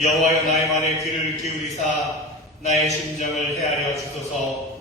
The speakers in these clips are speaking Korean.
여호와여 나의 말에 귀를 기울이사 나의 심정을 헤아려 주소서.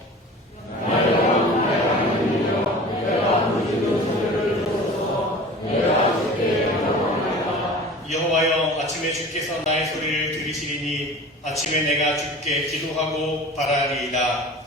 여호와여 아침에 주께서 나의 소리를 들으시리니 아침에 내가 주께 기도하고 바라리이다.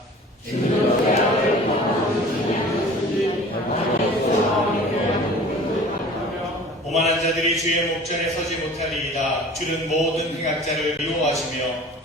오만한 자들이 주의 목전에 서지 못하리이다. 주는 모든 행악자를 미워하시며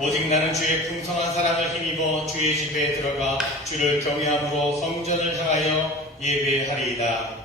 오직 나는 주의 풍성한 사랑을 힘입어 주의 집에 들어가 주를 경외함으로 성전을 향하여 예배하리이다.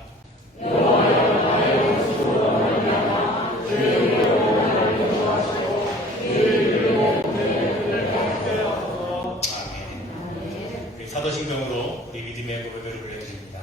사도신경으로 우리 믿음의 고백을 보여드립니다.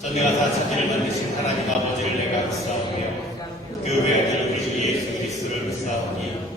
전능한 사천지를 만드신 하나님 아버지를 내가 묵사하며 그 외아들 우리 주 예수 그리스도를 묵사하니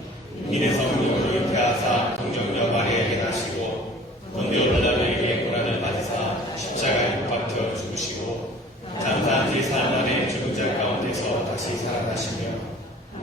이는 성령으로 잉태하사 동정녀 마리아에게 나시고 본디오 빌라도에게 고난을 받으사 십자가에 못 박혀 죽으시고 장사한 뒤 사흘 만에 죽은 자 가운데서 다시 살아나시며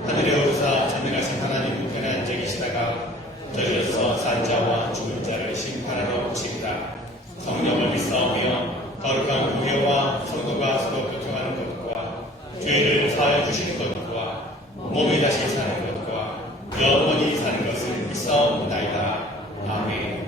하늘에 오르사 전능하신 하나님 우편에 앉아 계시다가 저희로서 산 자와 죽은 자를 심판하러 오시리라. 성령을 믿사오며 거룩한 교회와 성도가 서로 교통하는 것과 죄를 사하여 주시는 것과 몸이 다시 사는 것과 영원히 사는 것을 믿사옵나이다. 아멘.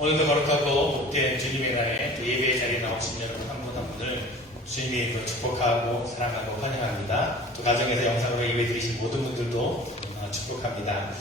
오늘도 거룩하고 복된 주님의 날에 예배의 자리에 나오신 여러분 한 분 한 분을 주님이 축복하고 사랑하고 환영합니다. 또 가정에서 영상으로 예배 드리신 모든 분들도 축복합니다.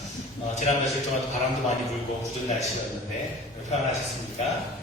지난 며칠 동안 바람도 많이 불고 굳은 날씨였는데 평안하셨습니까?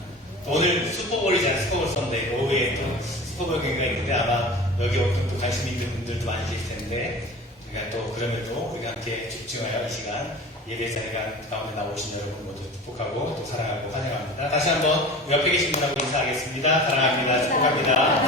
오늘 슈퍼볼이잖아요. 슈퍼볼 선데이 오후에 또 슈퍼볼 경기가 있는데 아마 여기 또 관심 있는 분들도 많이 계실 텐데 우리가 또 그럼에도 우리가 함께 집중하여 이 시간 예배 자리가 가운데 나오신 여러분 모두 축복하고 또 사랑하고 환영합니다. 다시 한번 옆에 계신 분하고 인사하겠습니다. 사랑합니다. 축복합니다.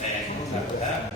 네, 감사합니다.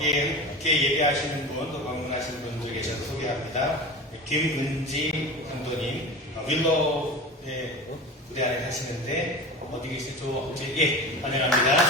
이렇게 예배하시는 분, 또 방문하시는 분들 계셔서 소개합니다. 김은지 감독님, 윌로에 무대 안에 하시는데 어디 계시죠? 예, 환영합니다.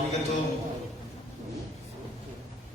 우리가 또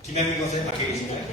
김양민 권사님 밖에 계신가요?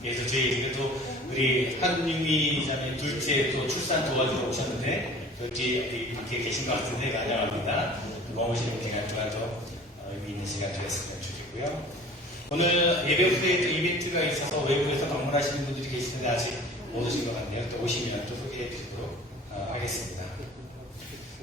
그래서 저희 또 우리 한윤미 자매 둘째 또 출산 도와주러 오셨는데 여기 밖에 계신 것 같은데 환영합니다. 머무시는 기간 동안 더 의미 있는 시간 되었으면 좋겠고요. 오늘 예배 후에 이벤트가 있어서 외국에서 방문하시는 분들이 계시는데 아직 못 오신 것 같네요. 또 오시면 또 소개해 드리도록 하겠습니다.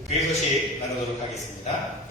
교회 소식 나누도록 하겠습니다.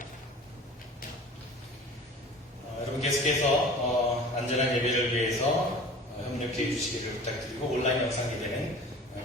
여러분 계속해서 안전한 예배를 위해서 협력해 주시기를 부탁드리고 온라인 영상 예배는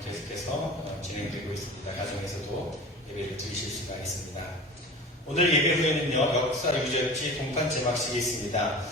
계속해서 진행되고 있습니다. 가정에서도 예배를 드리실 수가 있습니다. 오늘 예배 후에는요 역사 유적지 동판 제막식이 있습니다.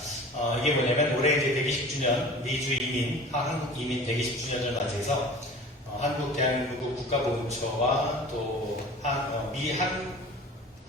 이게 뭐냐면 올해 이제 120주년 미주 이민, 한국 이민 120주년을 맞이해서 한국 대한민국 국가보훈처와 또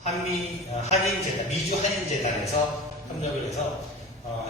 한인재단, 미주 한인재단에서 협력을 해서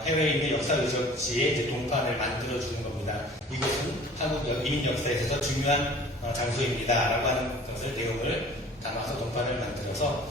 해외에 있는 역사 유적지에 이제 동판을 만들어주는 겁니다. 이것은 한국 이민 역사에 있어서 중요한 장소입니다. 라고 하는 것을 내용을 담아서 동판을 만들어서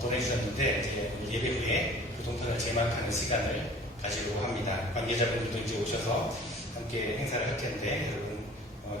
보내주셨는데 이제 예배 후에 그 동판을 제막하는 시간을 가지려고 합니다. 관계자분들도 이제 오셔서 함께 행사를 할 텐데 여러분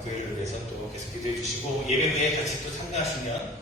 그 일을 위해서 또 계속 기도해 주시고 예배 후에 같이 또 참가하시면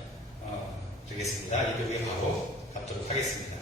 되겠습니다. 예배 후에 바로 갖도록 하겠습니다.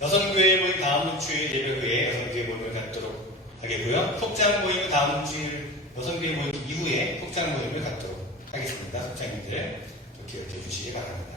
여성교회 모임 다음 주일 예배 후에 여성교회 모임을 갖도록 하겠고요. 속장 모임은 다음 주일 여성교회 모임 이후에 속장 모임을 갖도록 하겠습니다. 속장님들 좀 기억해 주시기 바랍니다.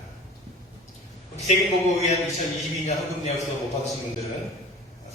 세금보고위원 2022년 헌금 내역서 못 받으신 분들은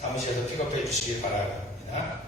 사무실에서 픽업해 주시기 바랍니다.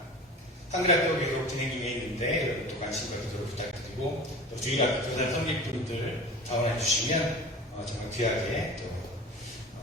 한글학교 계속 진행 중에 있는데 여러분 또 관심과 기도를 부탁드리고 또 주일학교 교사 성립분들 자원해 주시면 정말 귀하게 또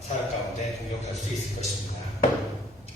사역 가운데 동력할 수 있을 것입니다.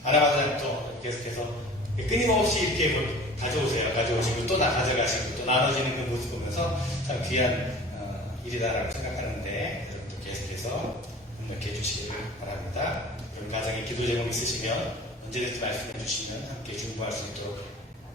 하나마다 또 계속해서 끊임없이 이렇게 가져오시고 또 가져가시고 또 나눠지는 그 모습 보면서 참 귀한 일이다라고 생각하는데 여러분도 계속해서 협력해 주시길 바랍니다. 여러분 가정에 기도 제목 있으시면 언제든지 말씀해 주시면 함께 중보할 수 있도록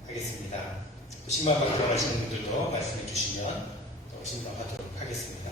하겠습니다. 또 신방과 결혼하시는 분들도 말씀해 주시면 또 신방하도록 하겠습니다.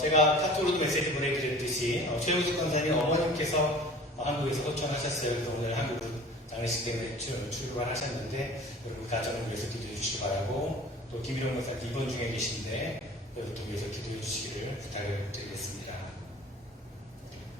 제가 카톡으로도 메시지 보내드렸듯이 최우수 권사님 어머님께서 한국에서 호천하셨어요. 그래서 오늘 한국 장례식 때문에 출발하셨는데 여러분 가정을 위해서 기도해 주시기 바라고 또 김일홍 권사님 입원 중에 계신데 여러분도 위해서 기도해 주시기를 부탁드리겠습니다.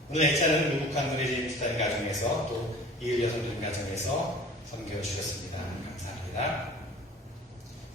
오늘 행사는 루북한 노래진 집사님 가정에서 또 이을 여성들 가정에서 섬겨 주셨습니다. 감사합니다.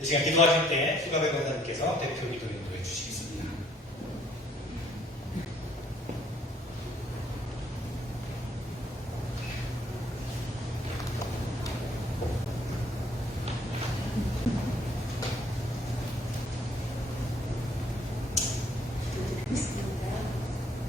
이 시간 기도하실 때 수가배 권사님께서 대표 기도 인도해 주시겠습니다.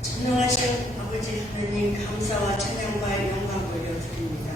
전능하신 아버지 하나님 감사와 찬양과 영광 올려드립니다.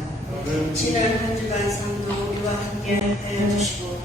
지난 한 주간 삶도 우리와 함께 하여 주시고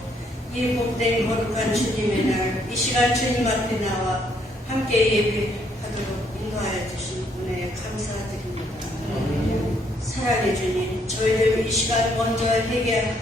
이 복된 거룩한 주님의 날 이 시간 주님 앞에 나와 함께 예배하도록 인도하여 주신 은혜에 감사드립니다. 사랑해 주님, 저희들 이 시간 먼저 회개합니다.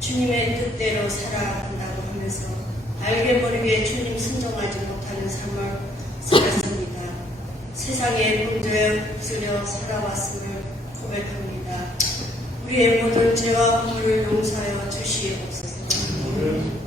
주님의 뜻대로 살아간다고 하면서 알게 모르게 주님 순종하지 못하는 삶을 살았습니다. 세상에 문제에 휩쓸려 살아왔음을 고백합니다. 우리의 모든 죄와 허물을 용서하여 주시옵소서.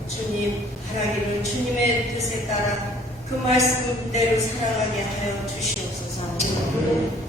주님, 바라기를 주님의 뜻에 따라 그 말씀대로 살아가게 하여 주시옵소서.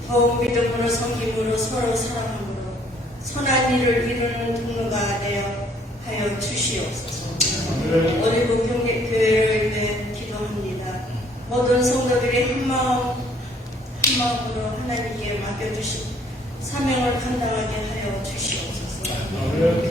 더욱 믿음으로 섬김으로 서로 사랑함으로 선한 일을 이루는 동료가 되어 하여 주시옵소서. 어리부 경례교회를 위해 기도합니다. 모든 성도들이 한마음으로 하나님께 맡겨주신 사명을 감당하게 하여 주시옵소서.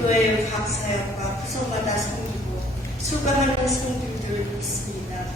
교회의 각 사역과 구성마다 섬기고 수고하는 성도들 있습니다.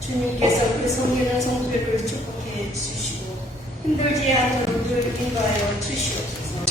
주님께서 그 섬기는 성도들을 축복해 주시고 힘들지 않도록 늘 인도하여 주시옵소서.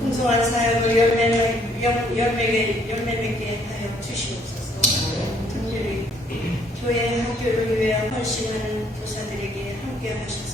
풍성한 사역을 열매 맺게 하여 주시옵소서. 특별히 교회 학교를 위해 헌신하는 교사들에게 함께 하셔서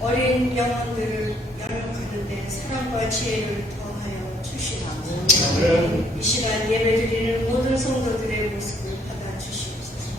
어린 영혼들을 양육하는데 사랑과 지혜를 더하여 주시옵소서. 이 시간 예배드리는 모든 성도들의 모습을 받아주시옵소서.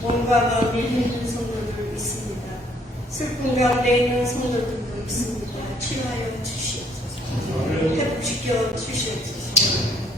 몸과 마음이 힘든 성도들 있습니다. 슬픔 가운데 있는 성도들도 있습니다. 치유하여 주시옵소서. 회복시켜 주시옵소서.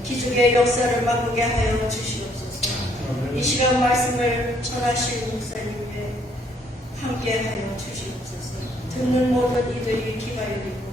기적의 역사를 맛보게 하여 주시옵소서. 이 시간 말씀을 전하실 목사님께 함께하여 주시옵소서. 듣는 모든 이들이 귀가 열리고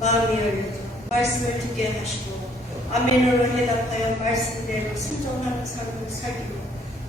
마음이 열려서 말씀을 듣게 하시고 아멘으로 해답하여 말씀대로 순종하는 삶을 살기로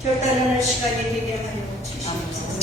결단하는 시간이 되게 하여 주시옵소서.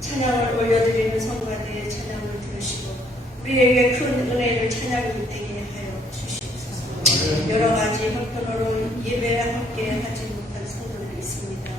찬양을 올려드리는 성가대의 찬양을 들으시고 우리에게 큰 은혜를 찬양이 되게 하여 주시옵소서. 여러 가지 형편으로 예배에 함께 하지 못한 성도들이 있습니다.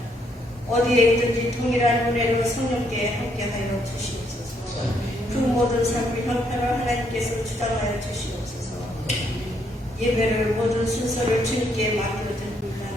어디에 있든지 동일한 은혜로 성령께 함께하여 주시옵소서. 그 모든 삶의 형편을 하나님께서 주장하여 주시옵소서. 예배를 모든 순서를 주님께 맡겨드립니다.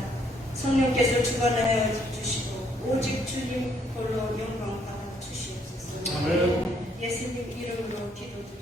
성령께서 주관하여 주시고 오직 주님 홀로 영광 받아 주시옵소서. 아멘. 예수님 이름으로 기도드립니다.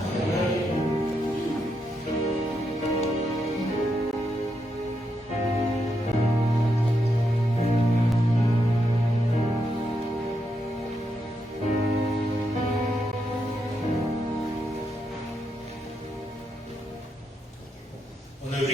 아멘.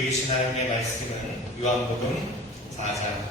우리에게 주신 하나님의 말씀은 요한복음 4장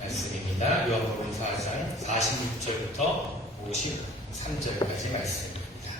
말씀입니다. 요한복음 4장 46절부터 53절까지 말씀입니다.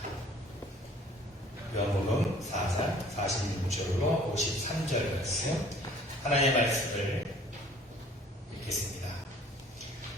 요한복음 4장 46절로 53절 말씀, 하나님의 말씀을 읽겠습니다.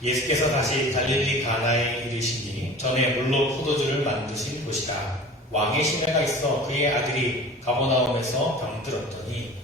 예수께서 다시 갈릴리 가나에 이르시니 전에 물로 포도주를 만드신 곳이라. 왕의 심야가 있어 그의 아들이 가버나움에서 병들었더니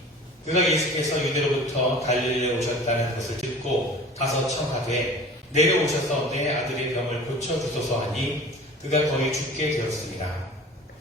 그가 예수께서 유대로부터 갈릴리에 오셨다는 것을 듣고 가서 청하되 내려오셔서 내 아들의 병을 고쳐주소서 하니 그가 거의 죽게 되었습니다.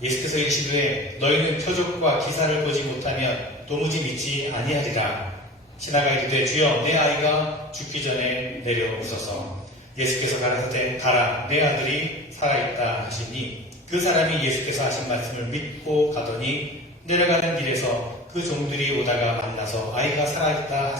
예수께서 이르시되 너희는 표적과 기사를 보지 못하면 도무지 믿지 아니하리라. 신하가 이르되 주여 내 아이가 죽기 전에 내려오소서. 예수께서 가라사대 가라 내 아들이 살아있다 하시니 그 사람이 예수께서 하신 말씀을 믿고 가더니 내려가는 길에서 그 종들이 오다가 만나서 아이가 살아있다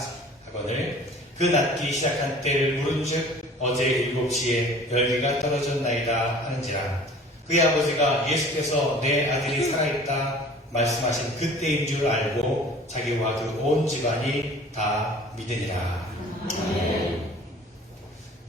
하거늘 그 낫기 시작한 때를 물은즉 어제 7시에 열기가 떨어졌나이다 하는지라. 그의 아버지가 예수께서 내 아들이 살아있다 말씀하신 그때인 줄 알고 자기와 그 온 집안이 다 믿으니라.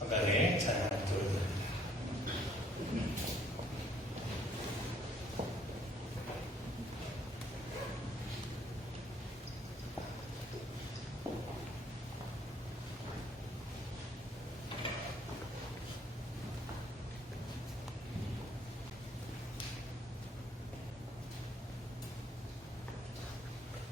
한간에 찬양하도록 합니다.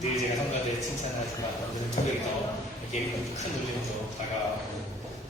늘 제가 성가대 칭찬하지만 오늘은 조금 더 이렇게 큰 울림으로 다가오는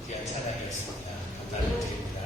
귀한 찬양이었습니다. 감사를 드립니다.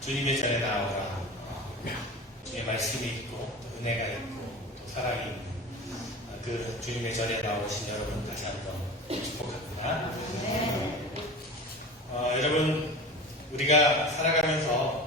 주님의 전에 나오라. 주님의 말씀이 있고 또 은혜가 있고 또 사랑이 있는 그 주님의 전에 나오신 여러분 다시 한번 축복합니다. 여러분 우리가 살아가면서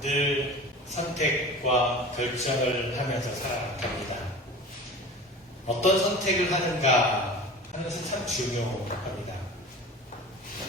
늘 선택과 결정을 하면서 살아갑니다. 어떤 선택을 하는가 하는 것은 참 중요합니다.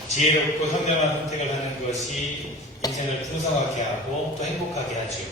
지혜롭고 현명한 선택을 하는 것이 인생을 풍성하게 하고 또 행복하게 하죠.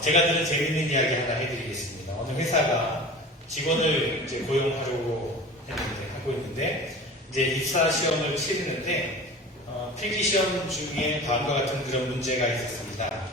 제가 들은 재미있는 이야기 하나 해드리겠습니다. 어느 회사가 직원을 이제 고용하려고 하고 있는데 이제 입사 시험을 치르는데 필기 시험 중에 다음과 같은 그런 문제가 있었습니다.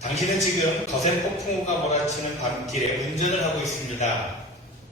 당신은 지금 거센 폭풍우가 몰아치는 밤길에 운전을 하고 있습니다.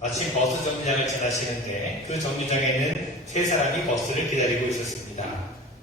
마침 버스 정류장을 지나시는데 그 정류장에는 세 사람이 버스를 기다리고 있었습니다.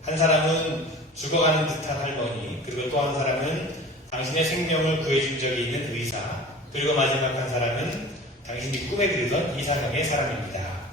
한 사람은 죽어가는 듯한 할머니, 그리고 또 한 사람은 당신의 생명을 구해준 적이 있는 의사, 그리고 마지막 한 사람은 당신이 꿈에 그리던 이상형의 사람입니다.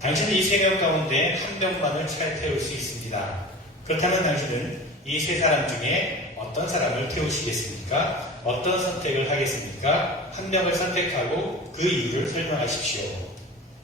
당신은 이 세 명 가운데 한 명만을 잘 태울 수 있습니다. 그렇다면 당신은 이 세 사람 중에 어떤 사람을 태우시겠습니까? 어떤 선택을 하겠습니까? 한 명을 선택하고 그 이유를 설명하십시오.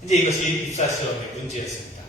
이제 이것이 입사시험의 문제였습니다.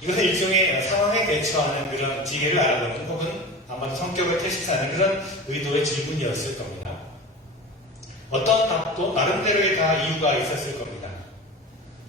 이것은 일종의 상황에 대처하는 그런 지혜를 알아보는 혹은 아마도 성격을 테스트하는 그런 의도의 질문이었을 겁니다. 어떤 답도 나름대로의 다 이유가 있었을 겁니다.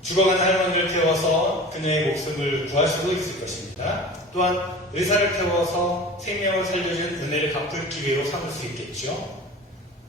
죽어가는 할머니를 태워서 그녀의 목숨을 구할 수도 있을 것입니다. 또한 의사를 태워서 생명을 살려준 은혜를 갚을 기회로 삼을 수 있겠죠.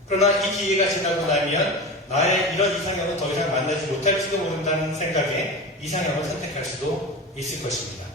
그러나 이 기회가 지나고 나면 나의 이런 이상형은 더 이상 만나지 못할지도 모른다는 생각에 이상형을 선택할 수도 있을 것입니다.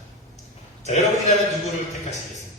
자, 여러분이라면 누구를 택하시겠습니까?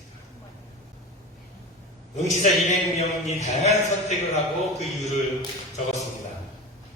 응시자 200명이 다양한 선택을 하고 그 이유를 적었습니다.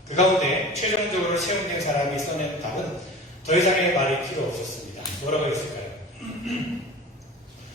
그 가운데 최종적으로 채용된 사람이 써낸 답은 더 이상의 말이 필요 없었습니다. 뭐라고 했을까요?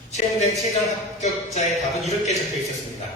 채용된 최종 합격자의 답은 이렇게 적혀 있었습니다.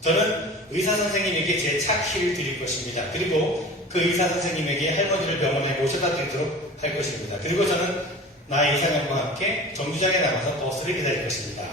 저는 의사 선생님에게 제 차 키를 드릴 것입니다. 그리고 그 의사 선생님에게 할머니를 병원에 모셔다 드리도록 할 것입니다. 그리고 저는 나의 이상형과 함께 정류장에 남아서 버스를 기다릴 것입니다.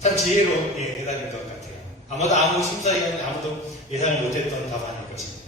참 지혜로운 대답인 것 같아요. 아마도 아무 심사위원은 아무도 예상을 못했던 답안일 것입니다.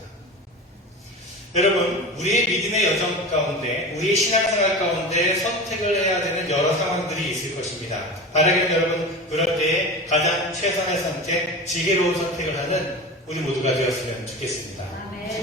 여러분, 우리의 믿음의 여정 가운데, 우리의 신앙생활 가운데 선택을 해야 되는 여러 상황들이 있을 것입니다. 바라기는 여러분, 그럴 때에 가장 최선의 선택, 지혜로운 선택을 하는 우리 모두가 되었으면 좋겠습니다.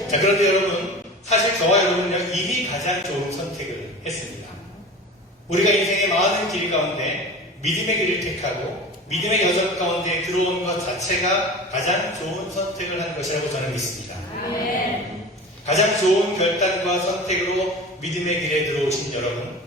자, 그런데 여러분, 사실 저와 여러분은 이미 가장 좋은 선택을 했습니다. 우리가 인생의 많은 길 가운데 믿음의 길을 택하고 믿음의 여정 가운데 들어온 것 자체가 가장 좋은 선택을 한 것이라고 저는 믿습니다. 가장 좋은 결단과 선택으로 믿음의 길에 들어오신 여러분,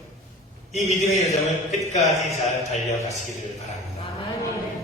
이 믿음의 여정을 끝까지 잘 달려가시기를 바랍니다.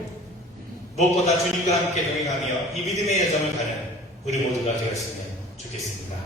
무엇보다 주님과 함께 동행하며 이 믿음의 여정을 가는 우리 모두가 되었으면 좋겠습니다.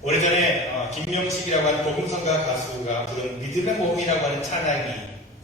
오래전에 김명식이라고 하는 복음성가 가수가 부른 믿음의 모험이라고 하는 찬양이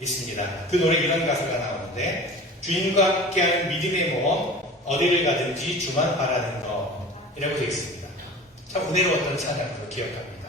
있습니다. 그 노래 이런 가사가 나오는데, 주님과 함께하는 믿음의 모험, 어디를 가든지 주만 바라는 것, 이라고 되어 있습니다. 참 은혜로웠던 찬양으로 기억합니다.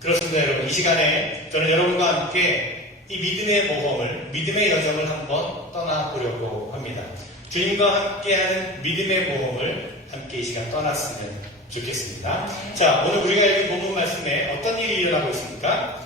그렇습니다, 여러분. 이 시간에 저는 여러분과 함께 이 믿음의 모험을, 믿음의 여정을 한번 떠나보려고 합니다. 주님과 함께하는 믿음의 모험을 함께 이 시간 떠났으면 좋겠습니다. 자, 오늘 우리가 읽은 본문 말씀에 어떤 일이 일어나고 있습니까?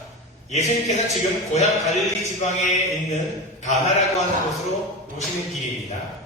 예수님께서 지금 고향 갈릴리 지방에 있는 가나라고 하는 곳으로 오시는 길입니다.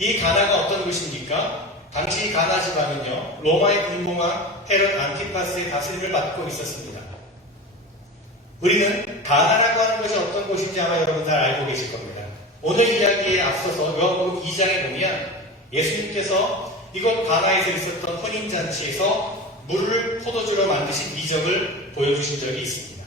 이 가나가 어떤 곳입니까? 당시 가나 지방은요, 로마의 군봉왕 헤롯 안티파스의 다스림을 받고 있었습니다. 우리는 가나라고 하는 것이 어떤 곳인지 아마 여러분 잘 알고 계실 겁니다. 오늘 이야기에 앞서서 요한복음 2장에 보면 예수님께서 이곳 가나에서 있었던 혼인잔치에서 물을 포도주로 만드신 이적을 보여주신 적이 있습니다.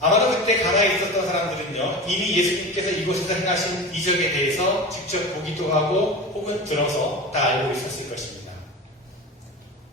아마도 그때 가나에 있었던 사람들은요, 이미 예수님께서 이곳에서 행하신 이적에 대해서 직접 보기도 하고 혹은 들어서 다 알고 있었을 것입니다.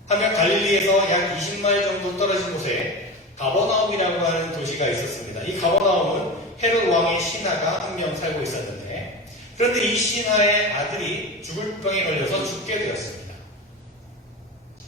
한편 갈릴리에서 약 20마일 정도 떨어진 곳에 가버나움이라고 하는 도시가 있었습니다. 이 가버나움은 헤롯 왕의 신하가 한 명 살고 있었는데, 그런데 이 신하의 아들이 죽을 병에 걸려서 죽게 되었습니다.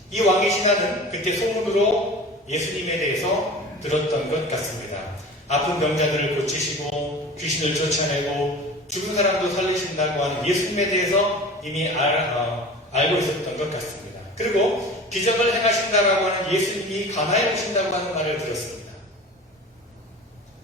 이 왕의 신하는 그때 소문으로 예수님에 대해서 들었던 것 같습니다. 아픈 병자들을 고치시고 귀신을 쫓아내고 죽은 사람도 살리신다고 하는 예수님에 대해서 이미 알고 있었던 것 같습니다. 그리고 기적을 행하신다라고 하는 예수님이 가나에 오신다고 하는 말을 들었습니다.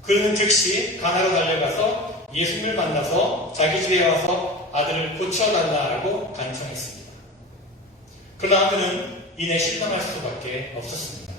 그는 즉시 가나로 달려가서 예수님을 만나서 자기 집에 와서 아들을 고쳐달라고 간청했습니다. 그러나 그는 이내 실망할 수밖에 없었습니다.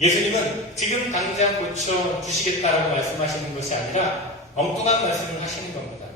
예수님은 지금 당장 고쳐주시겠다라고 말씀하시는 것이 아니라 엉뚱한 말씀을 하시는 겁니다.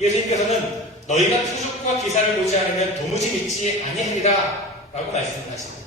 예수님께서는 너희가 표적과 기사를 보지 않으면 도무지 믿지 아니하리라 라고 말씀을 하십니다.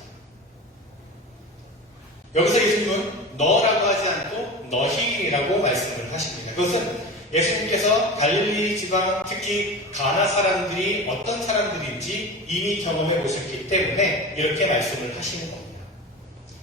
여기서 예수님은 너라고 하지 않고 너희라고 말씀을 하십니다. 그것은 예수님께서 갈릴리 지방 특히 가나 사람들이 어떤 사람들인지 이미 경험해 보셨기 때문에 이렇게 말씀을 하시는 겁니다.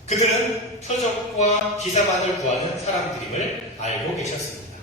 그들은 표적과 기사만을 구하는 사람들임을 알고 계셨습니다.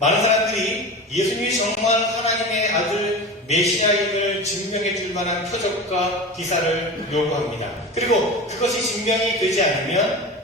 많은 사람들이 예수님이 정말 하나님의 아들 메시아임을 증명해 줄 만한 표적과 기사를 요구합니다. 그리고 그것이 증명이 되지 않으면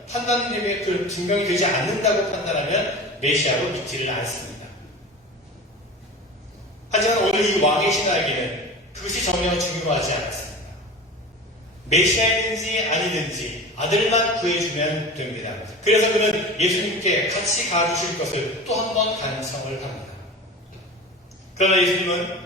증명이 되지 않는다고 판단하면 메시아로 믿지를 않습니다. 하지만 오늘 이 왕의 신하에게는 그것이 전혀 중요하지 않았습니다. 메시아이든지 아니든지 아들만 구해주면 됩니다. 그래서 그는 예수님께 같이 가주실 것을 또 한 번 간청을 합니다. 그러나 예수님은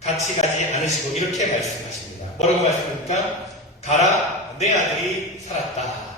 같이 가지 않으시고 이렇게 말씀하십니다. 뭐라고 말씀합니까? 가라, 내 아들이 살았다.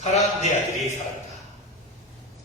가라, 내 아들이 살았다.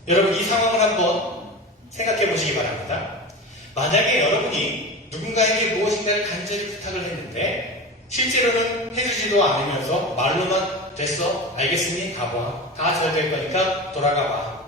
여러분, 이 상황을 한번 생각해 보시기 바랍니다. 만약에 여러분이 누군가에게 무엇인가를 간절히 부탁을 했는데 실제로는 해주지도 않으면서 말로만 됐어, 알겠으니 가봐, 다 잘 될 거니까 돌아가봐,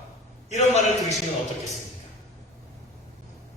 이런 말을 들으시면 어떻겠습니까?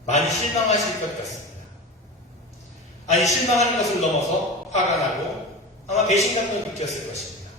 많이 실망하실 것 같습니다. 아니, 실망하는 것을 넘어서 화가 나고 아마 배신감도 느꼈을 것입니다.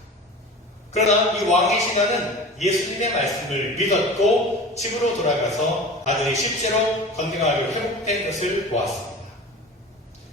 그러나 이 왕의 신하는 예수님의 말씀을 믿었고 집으로 돌아가서 아들이 실제로 건강하게 회복된 것을 보았습니다.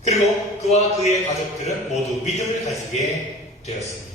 그리고 그와 그의 가족들은 모두 믿음을 가지게 되었습니다.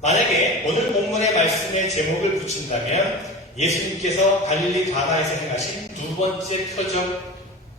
만약에 오늘 본문의 말씀의 제목을 붙인다면 예수님께서 갈릴리 가나에서 행하신 두 번째 표적,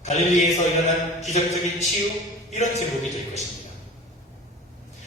갈릴리에서 일어난 기적적인 치유, 이런 제목이 될 것입니다.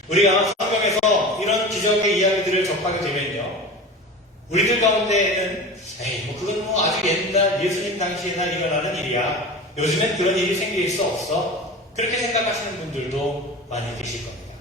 우리가 성경에서 이런 기적의 이야기들을 접하게 되면요, 우리들 가운데에는 그건 아주 옛날 예수님 당시에나 일어나는 일이야, 요즘엔 그런 일이 생길 수 없어, 그렇게 생각하시는 분들도 많이 계실 겁니다.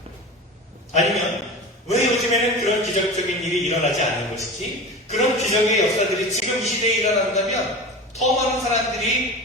아니면 왜 요즘에는 그런 기적적인 일이 일어나지 않는 것이지, 그런 기적의 역사들이 지금 이 시대에 일어난다면 더 많은 사람들이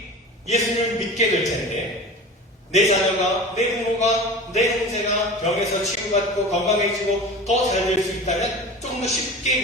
예수님을 믿게 될 텐데, 내 자녀가, 내 부모가, 내 형제가 병에서 치유받고 건강해지고 더 잘 될 수 있다면 조금 더 쉽게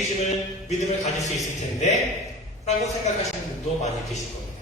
믿음을 가질 수 있을 텐데 라고 생각하시는 분도 많이 계실 겁니다.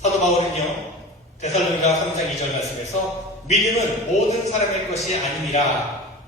사도 바울은요, 데살로니가 3장 2절 말씀에서 믿음은 모든 사람의 것이 아니니라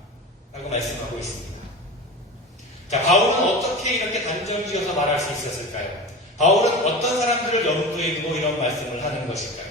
라고 말씀하고 있습니다. 자, 바울은 어떻게 이렇게 단정지어서 말할 수 있었을까요? 바울은 어떤 사람들을 염두에 두고 이런 말씀을 하는 것일까요?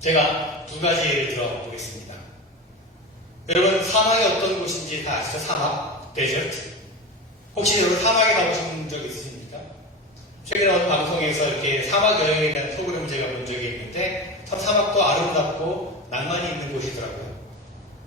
제가 두 가지 예를 들어보겠습니다. 여러분, 사막이 어떤 곳인지 다 아시죠? 사막, 데저트. 혹시 여러분 사막에 가보신 적 있으십니까? 최근에 어느 방송에서 이렇게 사막 여행에 대한 프로그램을 제가 본 적이 있는데 참 사막도 아름답고 낭만이 있는 곳이더라고요.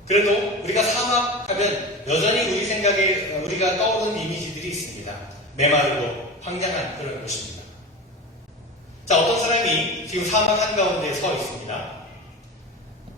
그래도 우리가 사막 하면 여전히 우리 생각에 우리가 떠오르는 이미지들이 있습니다. 메마르고 황량한 그런 곳입니다. 자, 어떤 사람이 지금 사막 한가운데 서 있습니다.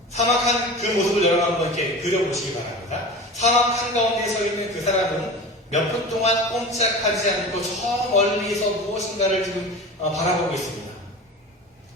사막 그 모습을 여러분 한번 이렇게 그려보시기 바랍니다. 사막 한가운데 서 있는 그 사람은 몇 분 동안 꼼짝하지 않고 저 멀리서 무엇인가를 지금 바라보고 있습니다.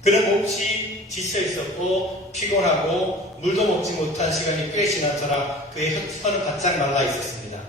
그는 몹시 지쳐 있었고 피곤하고 물도 먹지 못한 시간이 꽤 지난 터라 그의 혀는 바짝 말라 있었습니다.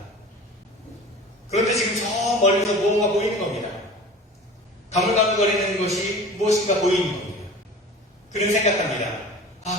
그런데 지금 저 멀리서 무언가 보이는 겁니다. 가물가물거리는 것이 무엇인가 보이는 겁니다. 그는 생각합니다.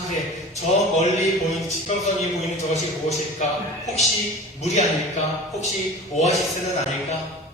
그래, 저 멀리 보이는 지평선이 보이는 저것이 무엇일까? 혹시 물이 아닐까? 혹시 오아시스는 아닐까?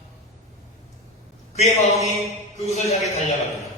그의 마음이 그곳을 향해 달려갑니다.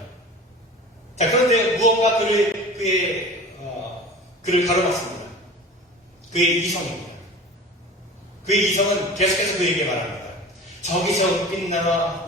자, 그런데 무언가 그를 가로막습니다. 그의 이성입니다. 그의 이성은 계속해서 그에게 말합니다. 저기 저 빛나와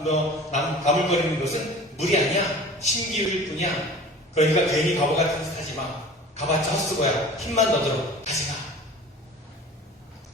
나물거리는 것은 물이 아니야. 신기루일 뿐이야. 그러니까 괜히 바보 같은 짓 하지 마. 가봤자 헛수고야. 힘만 넣도록 다시 가.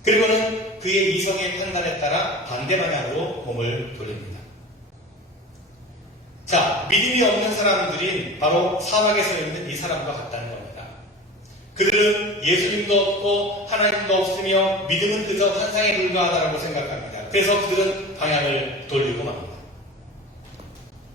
그리고는 그의 이성의 판단에 따라 반대 방향으로 몸을 돌립니다. 자, 믿음이 없는 사람들인 바로 사막에 서 있는 이 사람과 같다는 겁니다. 그들은 예수님도 없고 하나님도 없으며 믿음은 그저 환상에 불과하다고 생각합니다. 그래서 그들은 방향을 돌리고 맙니다.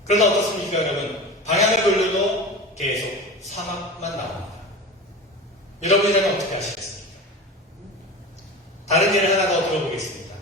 그러나 어떻습니까, 여러분? 방향을 돌려도 계속 사막만 나옵니다. 여러분이라면 어떻게 하시겠습니까? 다른 예를 하나 더 들어보겠습니다.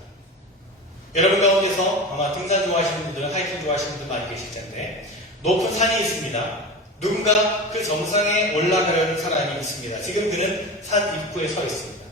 여러분 가운데서 아마 등산 좋아하시는 분들은 하이킹 좋아하시는 분들 많이 계실 텐데 높은 산이 있습니다. 누군가 그 정상에 올라가려는 사람이 있습니다. 지금 그는 산 입구에 서 있습니다.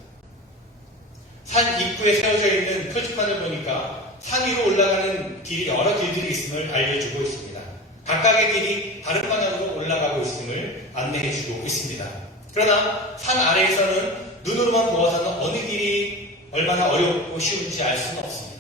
산 입구에 세워져 있는 표지판을 보니까 산 위로 올라가는 길이 여러 길들이 있음을 알려주고 있습니다. 각각의 길이 다른 방향으로 올라가고 있음을 안내해주고 있습니다. 그러나 산 아래에서는 눈으로만 보아서는 어느 길이 얼마나 어렵고 쉬운지 알 수는 없습니다.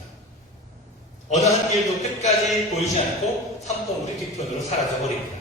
어느 한 길도 끝까지 보이지 않고 산봉우리 뒤편으로 사라져버립니다.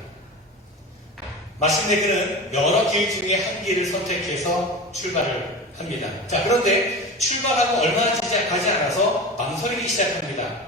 마침내 그는 여러 길 중에 한 길을 선택해서 출발을 합니다. 자, 그런데 출발하고 얼마 가지 않아서 망설이기 시작합니다.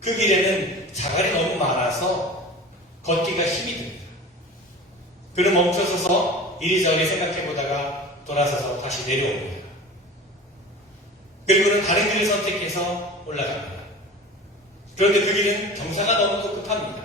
그 길에는 자갈이 너무 많아서 걷기가 힘이 듭니다. 그는 멈춰서서 이리저리 생각해보다가 돌아서서 다시 내려옵니다. 그리고는 다른 길을 선택해서 올라갑니다. 그런데 그 길은 경사가 너무 급합니다.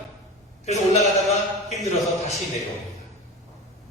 그래서 올라가다가 힘들어서 다시 내려옵니다.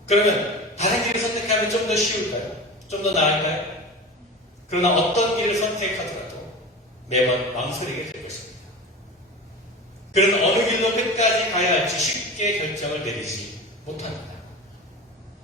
그러면 다른 길을 선택하면 좀 더 쉬울까요? 좀 더 나을까요? 그러나 어떤 길을 선택하더라도 매번 망설이게 될 것입니다. 그는 어느 길로 끝까지 가야 할지 쉽게 결정을 내리지 못합니다.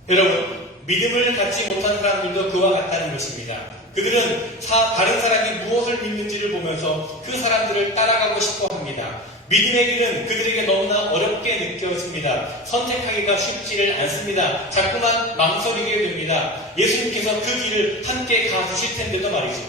여러분, 믿음을 갖지 못한 사람들도 그와 같다는 것입니다. 그들은 다른 사람이 무엇을 믿는지를 보면서 그 사람들을 따라가고 싶어 합니다. 믿음의 길은 그들에게 너무나 어렵게 느껴집니다. 선택하기가 쉽지를 않습니다. 자꾸만 망설이게 됩니다. 예수님께서 그 길을 함께 가주실 텐데도 말이죠.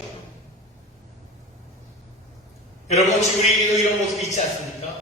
여러분, 혹시 우리에게도 이런 모습이 있지 않습니까?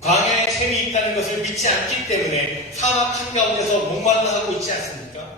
광야에 샘이 있다는 것을 믿지 않기 때문에 사막 한가운데서 목말라 하고 있지 않습니까?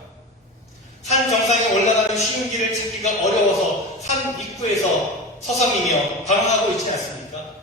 산 정상에 올라가는 쉬운 길을 찾기가 어려워서 산 입구에서 서성이며 방황하고 있지 않습니까?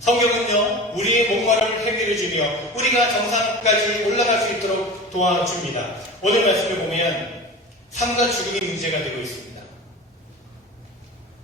성경은요, 우리의 목마름을 해결해주며 우리가 정상까지 올라갈 수 있도록 도와줍니다. 오늘 말씀을 보면 삶과 죽음이 문제가 되고 있습니다.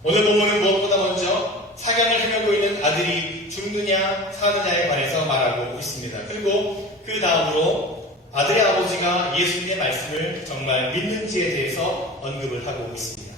오늘 본문은 무엇보다 먼저 사경을 헤매고 있는 아들이 죽느냐 사느냐에 관해서 말하고 있습니다. 그리고 그 다음으로 아들의 아버지가 예수님의 말씀을 정말 믿는지에 대해서 언급을 하고 있습니다.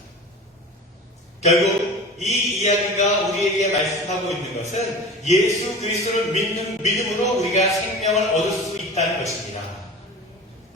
결국 이 이야기가 우리에게 말씀하고 있는 것은 예수 그리스도를 믿는 믿음으로 우리가 생명을 얻을 수 있다는 것입니다.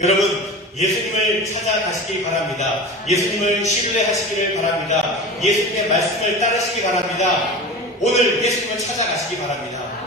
여러분, 예수님을 찾아가시기 바랍니다. 예수님을 신뢰하시기를 바랍니다. 예수님의 말씀을 따르시기 바랍니다. 오늘 예수님을 찾아가시기 바랍니다.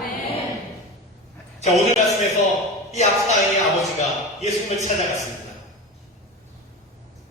자, 오늘 말씀에서 이 아픈 아이의 아버지가 예수님을 찾아갔습니다.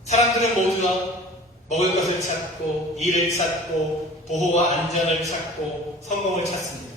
사람들은 모두 다 먹을 것을 찾고 일을 찾고 보호와 안전을 찾고 성공을 찾습니다.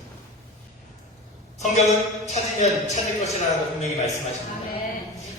성경은 찾으면 찾을 것이라고 분명히 말씀하십니다.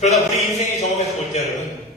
그러나 우리 인생의 경험에서 볼 때 여러분,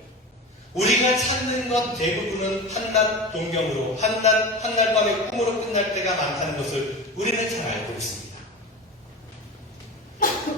우리가 찾는 것 대부분은 한낮 동경으로 한날 밤의 꿈으로 끝날 때가 많다는 것을 우리는 잘 알고 있습니다.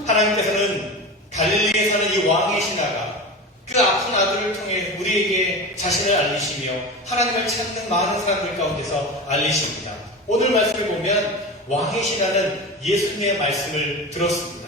하나님께서는 갈릴리에 사는 이 왕의 신하가 그 아픈 아들을 통해 우리에게 자신을 알리시며 하나님을 찾는 많은 사람들 가운데서 알리십니다. 오늘 말씀을 보면 왕의 신하는 예수님의 말씀을 들었습니다.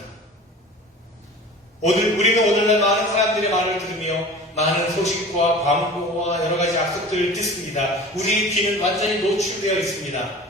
우리는 오늘날 많은 사람들의 말을 들으며 많은 소식과 광고와 여러 가지 약속들을 듣습니다. 우리의 귀는 완전히 노출되어 있습니다.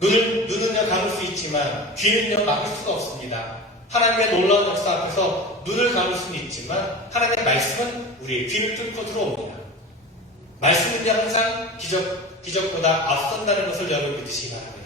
눈은요 감을 수 있지만 귀는요 막을 수가 없습니다. 하나님의 놀라운 역사 앞에서 눈을 감을 수는 있지만 하나님의 말씀은 우리의 귀를 뚫고 들어옵니다. 말씀은요 항상 기적보다 앞선다는 것을 여러분 믿으시기 바랍니다.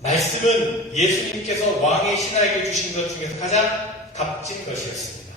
말씀은 예수님께서 왕의 신하에게 주신 것 중에서 가장 값진 것이었습니다.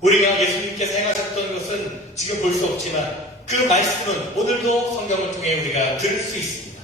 우리가 예수님께서 행하셨던 것은 지금 볼 수 없지만 그 말씀은 오늘도 성경을 통해 우리가 들을 수 있습니다.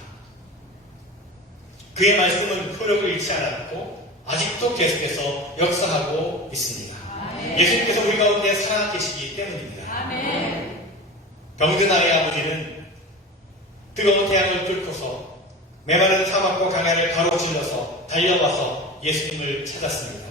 그의 말씀은 효력을 잃지 않았고 아직도 계속해서 역사하고 있습니다. 예수님께서 우리 가운데 살아계시기 때문입니다. 병든 아이의 아버지는 뜨거운 태양을 뚫고서 메마른 사막과 강야를 가로질러서 달려와서 예수님을 찾았습니다.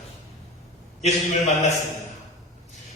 예수님을 만났습니다.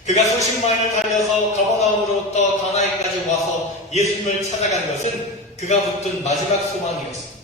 그가 수십 마일을 달려서 가버나움으로부터 가나안까지 와서 예수님을 찾아간 것은 그가 붙든 마지막 소망이었습니다.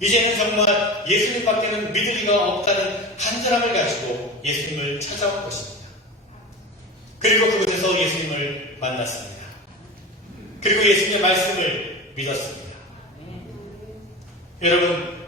이제는 정말 예수님밖에는 믿을 리가 없다는 간절함을 가지고 예수님을 찾아온 것입니다. 그리고 그곳에서 예수님을 만났습니다. 그리고 예수님의 말씀을 믿었습니다. 여러분,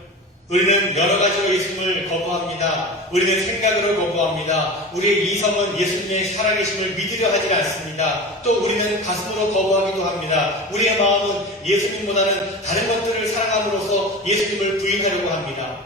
우리는 여러 가지로 예수님을 거부합니다. 우리는 생각으로 거부합니다. 우리의 이성은 예수님의 살아계심을 믿으려 하지 않습니다. 또 우리는 가슴으로 거부하기도 합니다. 우리의 마음은 예수님보다는 다른 것들을 사랑함으로써 예수님을 부인하려고 합니다.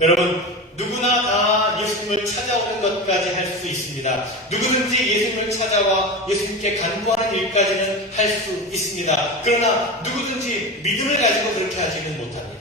여러분, 누구나 다 예수님을 찾아오는 것까지 할 수 있습니다. 누구든지 예수님을 찾아와 예수님께 간구하는 일까지는 할 수 있습니다. 그러나 누구든지 믿음을 가지고 그렇게 하지는 못합니다.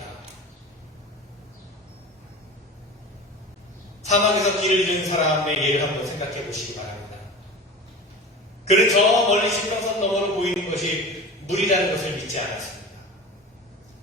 사막에서 길을 잃은 사람의 예를 한번 생각해 보시기 바랍니다. 그는 저 멀리 신명선 너머로 보이는 것이 물이라는 것을 믿지 않았습니다.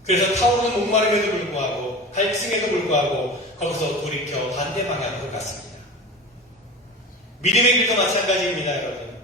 그래서 타오르는 목마름에도 불구하고 갈증에도 불구하고 거기서 돌이켜 반대 방향으로 갔습니다. 믿음의 길도 마찬가지입니다, 여러분.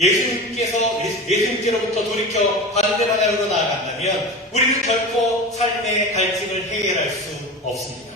예수님께로부터 돌이켜 반대 방향으로 나아간다면 우리는 결코 삶의 갈증을 해결할 수 없습니다.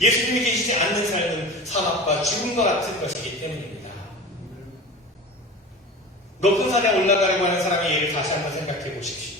예수님이 계시지 않는 삶은 사막과 죽음과 같은 것이기 때문입니다. 높은 산에 올라가려고 하는 사람의 예를 다시 한번 생각해 보십시오.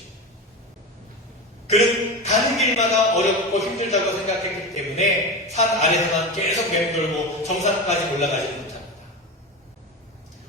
그는 가는 길마다 어렵고 힘들다고 생각했기 때문에 산 아래서만 계속 맴돌고 정상까지 올라가지 못합니다.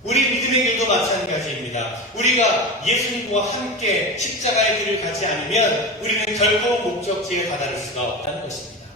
우리 믿음의 길도 마찬가지입니다. 우리가 예수님과 함께 십자가의 길을 가지 않으면 우리는 결코 목적지에 다다를 수가 없다는 것입니다.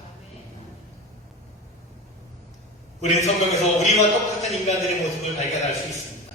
우리는 성경에서 우리와 똑같은 인간들의 모습을 발견할 수 있습니다.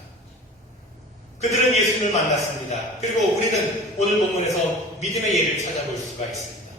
그들은 예수님을 만났습니다. 그리고 우리는 오늘 본문에서 믿음의 예를 찾아볼 수가 있습니다.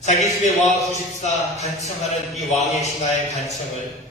자기 집에 와 94 간청하는 이 왕의 신하의 간청을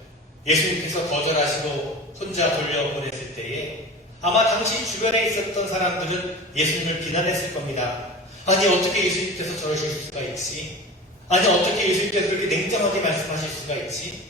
예수님께서 거절하시고 혼자 돌려보냈을 때에 아마 당시 주변에 있었던 사람들은 예수님을 비난했을 겁니다. 아니 어떻게 예수님께서 저러실 수가 있지? 아니 어떻게 예수님께서 그렇게 냉정하게 말씀하실 수가 있지?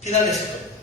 비난했을 겁니다.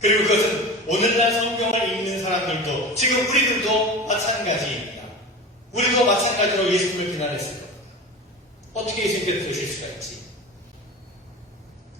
그리고 그것은 오늘날 성경을 읽는 사람들도 지금 우리들도 마찬가지입니다. 우리도 마찬가지로 예수님을 비난했을 겁니다. 어떻게 예수님께서 그러실 수가 있지?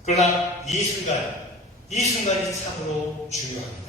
그러나 이 순간이 참으로 중요합니다.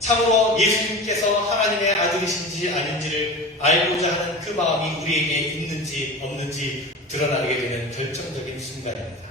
참으로 예수님께서 하나님의 아들이신지 아닌지를 알고자 하는 그 마음이 우리에게 있는지 없는지 드러나게 되는 결정적인 순간입니다.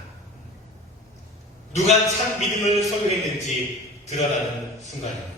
누가 참 믿음을 소유했는지 드러나는 순간입니다.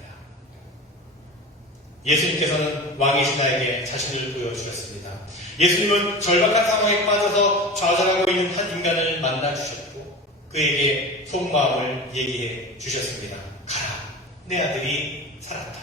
예수님께서는 왕의 신하에게 자신을 보여주셨습니다. 예수님은 절박한 상황에 빠져서 좌절하고 있는 한 인간을 만나주셨고 그에게 속마음을 얘기해 주셨습니다. 가라, 내 아들이 살았다.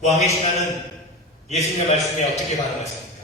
왕의 신하는 예수님의 말씀에 어떻게 반응했습니까?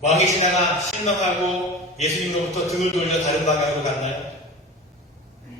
왕의 신하가 실망하고 예수님으로부터 등을 돌려 다른 방향으로 갔나요?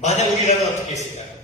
만약 우리라면 어떻게 했을까요?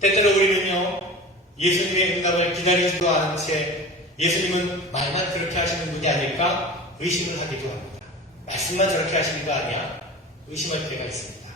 때때로 우리는요, 예수님의 응답을 기다리지도 않은 채 예수님은 말만 그렇게 하시는 분이 아닐까 의심을 하기도 합니다. 말씀만 저렇게 하시는 거 아니야? 의심할 때가 있습니다.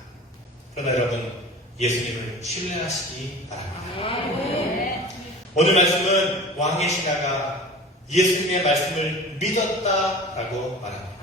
그러나 여러분, 예수님을 신뢰하시기 바랍니다. 오늘 말씀은 왕의 신하가 예수님의 말씀을 믿었다라고 말합니다.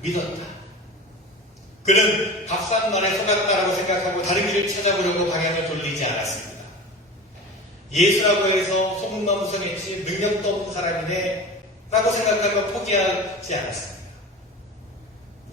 믿었다. 그는 값싼 말에 속았다라고 생각하고 다른 길을 찾아보려고 방향을 돌리지 않았습니다. 예수라고 해서 소문만 무성했지 능력도 없는 사람이네 라고 생각하고 포기하지 않았습니다.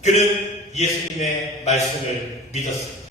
그는 예수님의 말씀을 믿었습니다.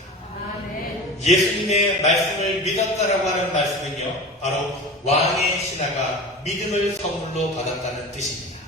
예수님의 말씀을 믿었다라고 하는 말씀은요, 바로 왕의 신하가 믿음을 선물로 받았다는 뜻입니다.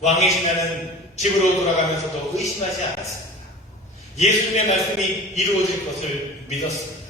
왕의 신하는 집으로 돌아가면서도 의심하지 않았습니다. 예수님의 말씀이 이루어질 것을 믿었습니다.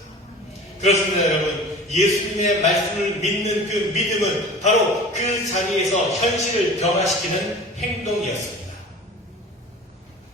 그렇습니다, 여러분. 예수님의 말씀을 믿는 그 믿음은 바로 그 자리에서 현실을 변화시키는 행동이었습니다.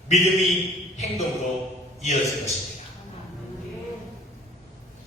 믿음이 행동으로 이어진 것입니다.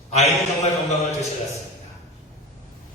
아이는 정말 건강을 되찾았습니다.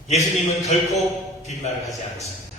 예수님은 결코 빈말을 하지 않으십니다.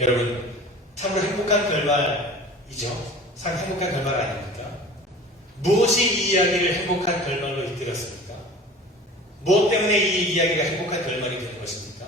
여러분, 참으로 행복한 결말이죠. 참 행복한 결말 아닙니까? 무엇이 이 이야기를 행복한 결말로 이끌었습니까? 무엇 때문에 이 이야기가 행복한 결말이 되는 것입니까?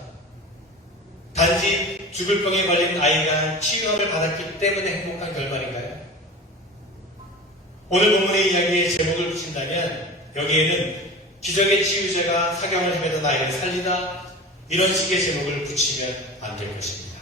단지 죽을 병에 걸린 아이가 치유함을 받았기 때문에 행복한 결말인가요? 오늘 본문의 이야기에 제목을 붙인다면 여기에는 기적의 치유자가 사경을 헤매던 아이를 살리다, 이런 식의 제목을 붙이면 안 될 것입니다.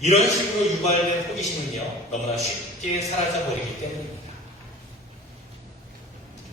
이런 식으로 유발된 호기심은요, 너무나 쉽게 사라져버리기 때문입니다.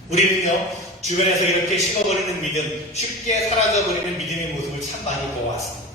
우리는요, 주변에서 이렇게 식어버리는 믿음, 쉽게 사라져버리는 믿음의 모습을 참 많이 보아왔습니다.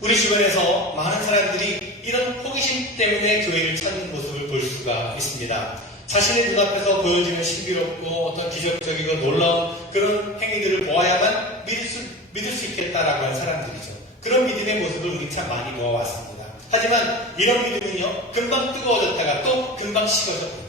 우리 주변에서 많은 사람들이 이런 호기심 때문에 교회를 찾는 모습을 볼 수가 있습니다. 자신의 눈앞에서 보여지는 신비롭고 어떤 기적적이고 놀라운 그런 행위들을 보아야만 믿을 수 있겠다라고 하는 사람들이죠. 그런 믿음의 모습을 우리 참 많이 보아왔습니다. 하지만 이런 믿음은요, 금방 뜨거워졌다가 또 금방 식어져 버립니다.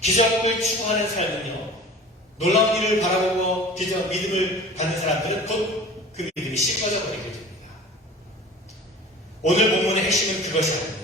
기적을 추구하는 삶은요, 놀라운 일을 바라보고 믿음을 받는 사람들은 곧 그 믿음이 식어져 버리게 됩니다. 오늘 본문의 핵심은 그것이 아닙니다.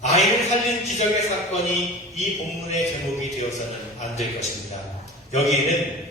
아이를 살린 기적의 사건이 이 본문의 제목이 되어서는 안 될 것입니다. 여기에는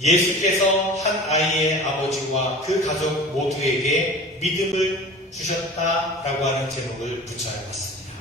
예수께서 한 아이의 아버지와 그 가족 모두에게 믿음을 주셨다라고 하는 제목을 붙여야 했습니다.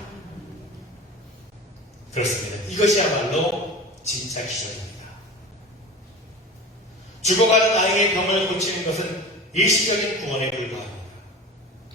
그렇습니다. 이것이야말로 진짜 기적입니다. 죽어가는 아이의 병을 고치는 것은 일시적인 구원에 불과합니다.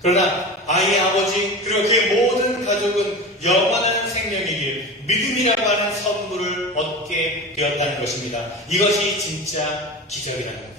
그러나 아이의 아버지 그리고 그의 모든 가족은 영원한 생명이길 믿음이라고 하는 선물을 얻게 되었다는 것입니다. 이것이 진짜 기적이라는 겁니다.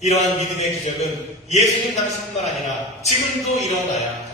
이러한 믿음의 기적은 예수님 당시뿐만 아니라 지금도 일어나야 합니다.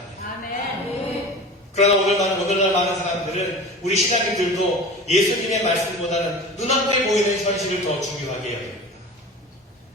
그러나 오늘날 많은 사람들은, 우리 신앙인들도 예수님의 말씀보다는 눈앞에 보이는 현실을 더 중요하게 여깁니다.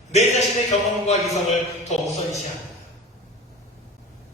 내 자신의 경험과 이성을 더 우선시합니다.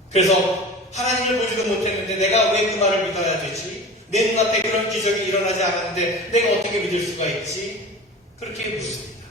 그래서 하나님을 보지도 못했는데 내가 왜 그 말을 믿어야 되지? 내 눈앞에 그런 기적이 일어나지 않았는데 내가 어떻게 믿을 수가 있지? 그렇게 묻습니다.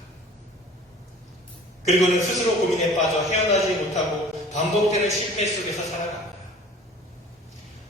그리고는 스스로 고민에 빠져 헤어나지 못하고 반복되는 실패 속에서 살아갑니다.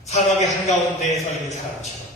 사막의 한가운데에 서 있는 사람처럼,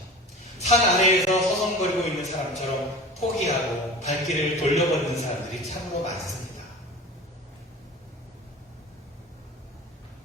산 아래에서 서성거리고 있는 사람처럼 포기하고 발길을 돌려버리는 사람들이 참으로 많습니다.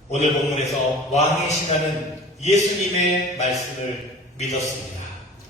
오늘 본문에서 왕의 신하는 예수님의 말씀을 믿었습니다.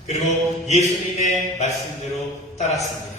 그리고 예수님의 말씀대로 따랐습니다.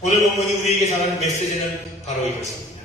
오늘 본문이 우리에게 전하는 메시지는 바로 이것입니다.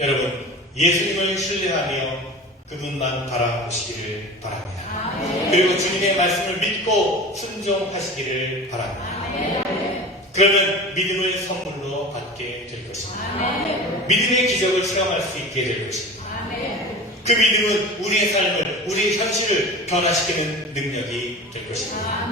여러분, 예수님을 신뢰하며 그분만 바라보시기를 바랍니다. 그리고 주님의 말씀을 믿고 순종하시기를 바랍니다. 그러면 믿음을 선물로 받게 될 것입니다. 믿음의 기적을 체험할 수 있게 될 것입니다. 그 믿음은 우리의 삶을, 우리의 현실을 변화시키는 능력이 될 것입니다.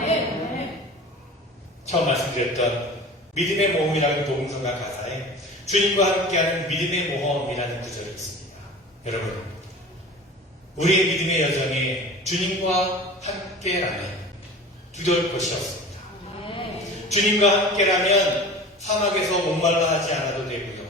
처음 말씀드렸던 믿음의 모험이라는 복음성가 가사에 주님과 함께하는 믿음의 모험이라는 구절이 있습니다. 여러분, 우리의 믿음의 여정에 주님과 함께라면 두려울 것이 없습니다. 주님과 함께라면 사막에서 목말라 하지 않아도 되고요.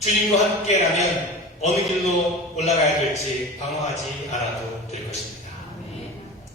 주님과 함께라면 어느 길로 올라가야 될지 방황하지 않아도 될 것입니다.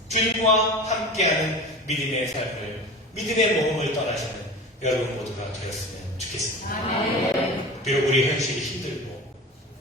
주님과 함께하는 믿음의 삶을, 믿음의 모험을 떠나시는 여러분 모두가 되었으면 좋겠습니다. 비록 우리의 현실이 힘들고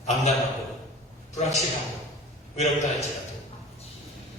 암담하고 불확실하고 외롭다 할지라도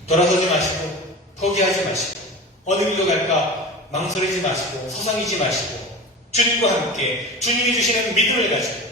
돌아서지 마시고 포기하지 마시고 어느 길로 갈까 망설이지 마시고 서성이지 마시고 주님과 함께 주님이 주시는 믿음을 가지고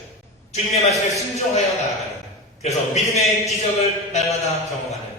주님의 말씀에 순종하여 나아가는, 그래서 믿음의 기적을 날마다 경험하는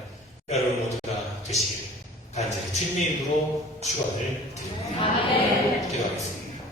여러분 모두가 되시기를 간절히 주님의 이름으로 축원을 드립니다. 기도하겠습니다.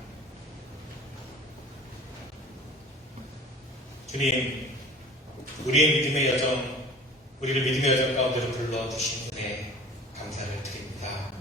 주님, 우리의 믿음의 여정, 우리를 믿음의 여정 가운데로 불러주신 은혜 감사를 드립니다.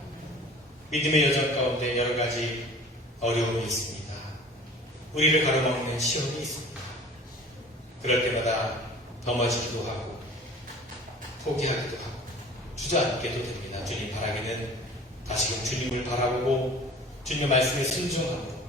믿음의 여정 가운데 여러 가지 어려움이 있습니다. 우리를 가로막는 시험이 있습니다. 그럴 때마다 넘어지기도 하고 포기하기도 하고 주저앉게도 됩니다. 주님 바라기는 다시금 주님을 바라보고 주님의 말씀에 순종하고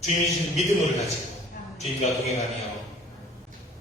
주님이 주신 믿음을 가지고 주님과 동행하며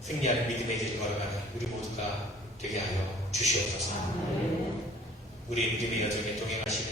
승리하는 믿음의 길을 걸어가는 우리 모두가 되게 하여 주시옵소서. 우리 믿음의 여정에 동행하시는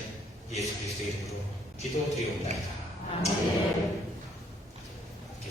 예수 그리스도의 이름으로 기도드리옵나이다. 함께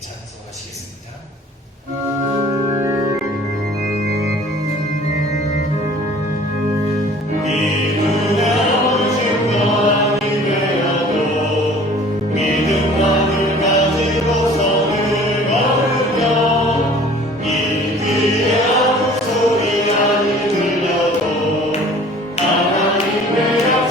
찬송하시겠습니다.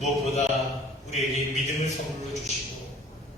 무엇보다 우리에게 믿음을 선물로 주시고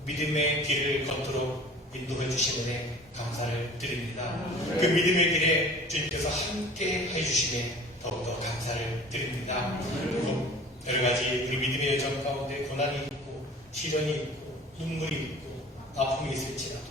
믿음의 길을 걷도록 인도해 주시는 감사를 드립니다. 그 믿음의 길에 주님께서 함께 해주시니 더욱더 감사를 드립니다. 그리고 여러 가지 우리 믿음의 여정 가운데 고난이 있고 시련이 있고 눈물이 있고 아픔이 있을지라도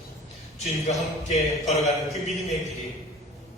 주님과 함께 걸어가는 그 믿음의 길이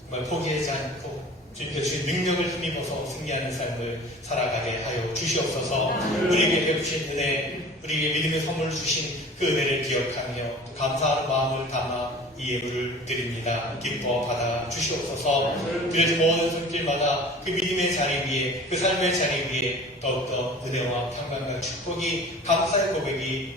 정말 포기하지 않고 주님께서 주신 능력을 힘입어서 승리하는 삶을 살아가게 하여 주시옵소서. 우리에게 베푸신 은혜, 우리에게 믿음의 선물을 주신 그 은혜를 기억하며 또 감사하는 마음을 담아 이 예물을 드립니다. 기뻐 받아 주시옵소서. 드려진 모든 손길마다 그 믿음의 자리 위에, 그 삶의 자리 위에 더욱더 은혜와 평강과 축복이, 감사의 고백이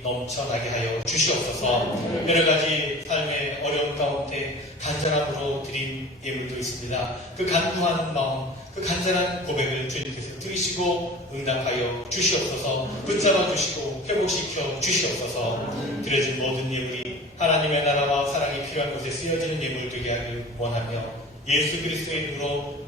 넘쳐나게 하여 주시옵소서. 여러 가지 삶의 어려움 가운데 간절함으로 드린 예물도 있습니다. 그 간구하는 마음, 그 간절한 고백을 주님께서 들으시고 응답하여 주시옵소서. 붙잡아 주시고 회복시켜 주시옵소서. 드려진 모든 예물이 하나님의 나라와 사랑이 필요한 곳에 쓰여지는 예물 되게 하길 원하며 예수 그리스도의 이름으로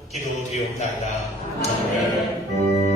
기도드리옵나이다. 아멘.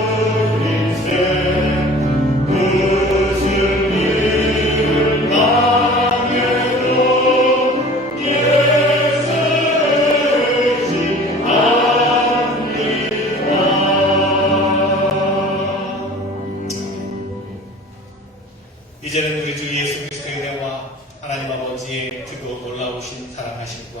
이제는 우리 주 예수 그리스도의 은혜와 하나님 아버지의 뜨거운 놀라우신 사랑하심과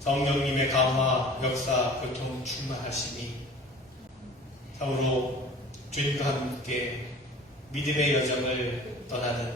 성령님의 감화, 역사, 교통 충만하심이 참으로 주님과 함께 믿음의 여정을 떠나는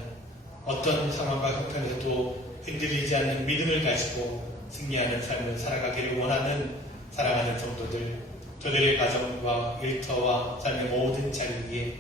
어떤 상황과 형편에서도 흔들리지 않는 믿음을 가지고 승리하는 삶을 살아가기를 원하는 사랑하는 성도들, 저들의 가정과 일터와 삶의 모든 자리 위에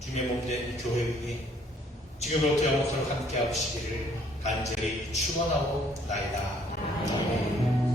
주님의 몸된 교회 위에 지금부터 영원토록 함께 하시기를 간절히 축원하고 나이다. 아멘.